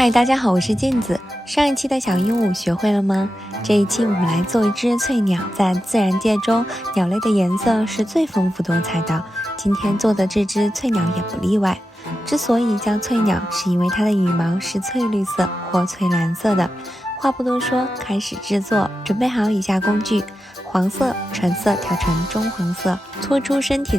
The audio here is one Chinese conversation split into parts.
嗨，大家好，我是镜子。上一期的小鹦鹉学会了吗？这一期我们来做一只翠鸟。在自然界中，鸟类的颜色是最丰富多彩的。今天做的这只翠鸟也不例外。之所以叫翠鸟，是因为它的羽毛是翠绿色或翠蓝色的。话不多说，开始制作。准备好以下工具：黄色、橙色调成棕黄色，搓出身体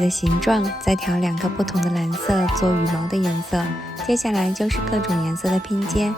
的形状，再调2个不同的蓝色做羽毛的颜色。接下来就是各种颜色的拼接。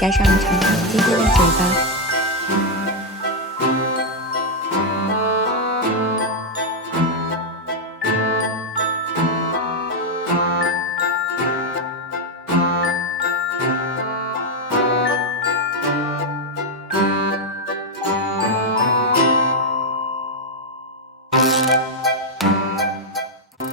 加上长长尖尖的嘴巴，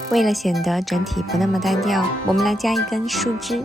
为了显得整体不那么单调，我们来加一根树枝。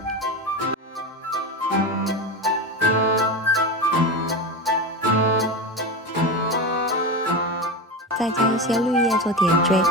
再加一些绿叶做点缀，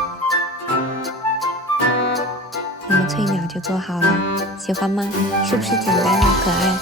那么翠鸟就做好了。喜欢吗？是不是简单又可爱？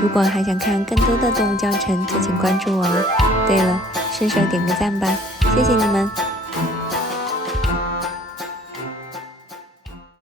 如果还想看更多的动物教程，就请关注我哦。对了，顺手点个赞吧，谢谢你们。